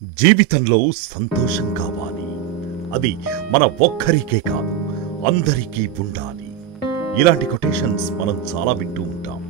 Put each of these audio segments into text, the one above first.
జీవితంలో సంతోషం కావాలి. అది మన ఒక్కరికే కాదు, అందరికీ ఉండాలి. ఇలాంటి కొటేషన్స్ మనం చాలా వింటూ ఉంటాం.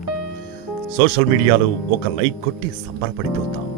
సోషల్ మీడియాలో ఒక లైక్ కొట్టి సంబరపడిపోతాం,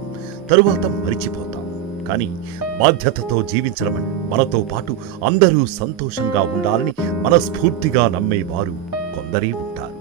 తరువాత మరిచిపోతాం. కానీ బాధ్యతతో జీవించడం మనతో పాటు అందరూ సంతోషంగా ఉండాలని మనస్ఫూర్తిగా నమ్మేవారు కొందరే ఉంటారు.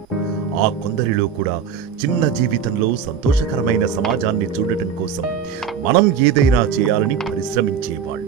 ఆ కొందరిలో కూడా చిన్న జీవితంలో సంతోషకరమైన సమాజాన్ని చూడటం కోసం మనం ఏదైనా చేయాలని పరిశ్రమించేవాళ్ళు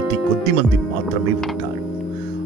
అతి కొద్ది మంది మాత్రమే ఉంటారు.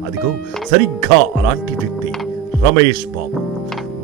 అదిగో సరిగ్గా అలాంటి వ్యక్తి రమేష్ బాబు.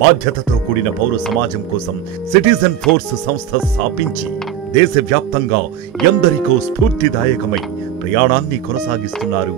బాధ్యతతో కూడిన పౌర సమాజం కోసం సిటిజన్ ఫోర్స్ సంస్థ స్థాపించి దేశవ్యాప్తంగా ఎందరికో స్ఫూర్తిదాయకమై ప్రయాణాన్ని కొనసాగిస్తున్నారు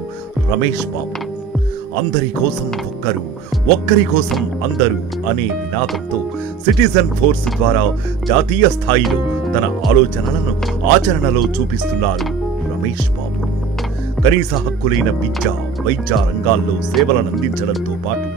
రమేష్ బాబు. అందరి కోసం ఒక్కరు, ఒక్కరి కోసం అందరూ అనే నినాదంతో సిటిజన్ ఫోర్స్ ద్వారా జాతీయ స్థాయిలో తన ఆలోచనలను ఆచరణలో చూపిస్తున్నారు రమేష్ బాబు. కనీస హక్కులైన విద్య, వైద్య రంగాల్లో సేవలను అందించడంతో పాటు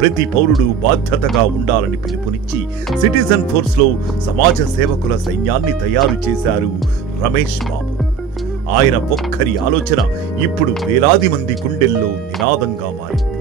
ప్రతి పౌరుడు బాధ్యతగా ఉండాలని పిలుపునిచ్చి సిటిజన్ ఫోర్స్ లో సమాజ సేవకుల సైన్యాన్ని తయారు చేశారు రమేష్ బాబు. ఆయన ఒక్కరి ఆలోచన ఇప్పుడు వేలాది మంది గుండెల్లో నినాదంగా మారింది.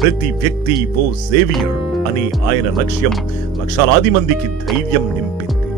ప్రతి వ్యక్తి ఓ సేవియర్ అనే ఆయన లక్ష్యం లక్షలాది మందికి ధైర్యం నింపింది.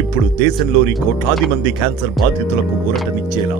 ఇప్పుడు దేశంలోని కోట్లాది మంది క్యాన్సర్ బాధితులకు ఊరటనిచ్చేలా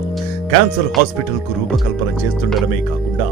క్యాన్సర్ హాస్పిటల్ కు రూపకల్పన చేస్తుండడమే కాకుండా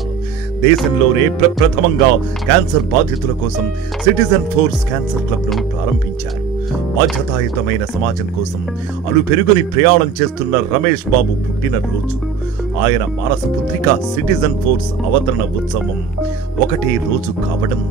దేశంలోనే ప్రప్రథమంగా క్యాన్సర్ బాధితుల కోసం సిటిజన్ ఫోర్స్ క్యాన్సర్ క్లబ్ ను ప్రారంభించారు. బాధ్యతాయుతమైన సమాజం కోసం అలుపెరుగని ప్రయాణం చేస్తున్న రమేష్ బాబు పుట్టినరోజు, ఆయన మానసపుత్రిక సిటిజన్ ఫోర్స్ అవతరణ ఉత్సవం ఒకటే రోజు కావడం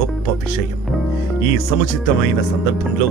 గొప్ప విషయం. ఈ సముచితమైన సందర్భంలో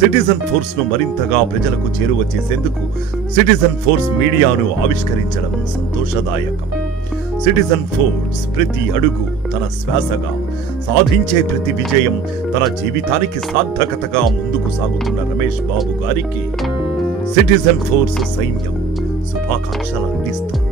సిటిజన్ ఫోర్స్ ను మరింతగా ప్రజలకు చేరువ చేసేందుకు సిటిజన్ ఫోర్స్ మీడియాను ఆవిష్కరించడం సంతోషదాయకం. సిటిజన్ ఫోర్స్ ప్రతి అడుగు తన శ్వాసగా, సాధించే ప్రతి విజయం తన జీవితానికి సార్థకతగా ముందుకు సాగుతున్న రమేష్ బాబు గారికి సిటిజన్ ఫోర్స్ సైన్యం శుభాకాంక్షలు అందిస్తుంది.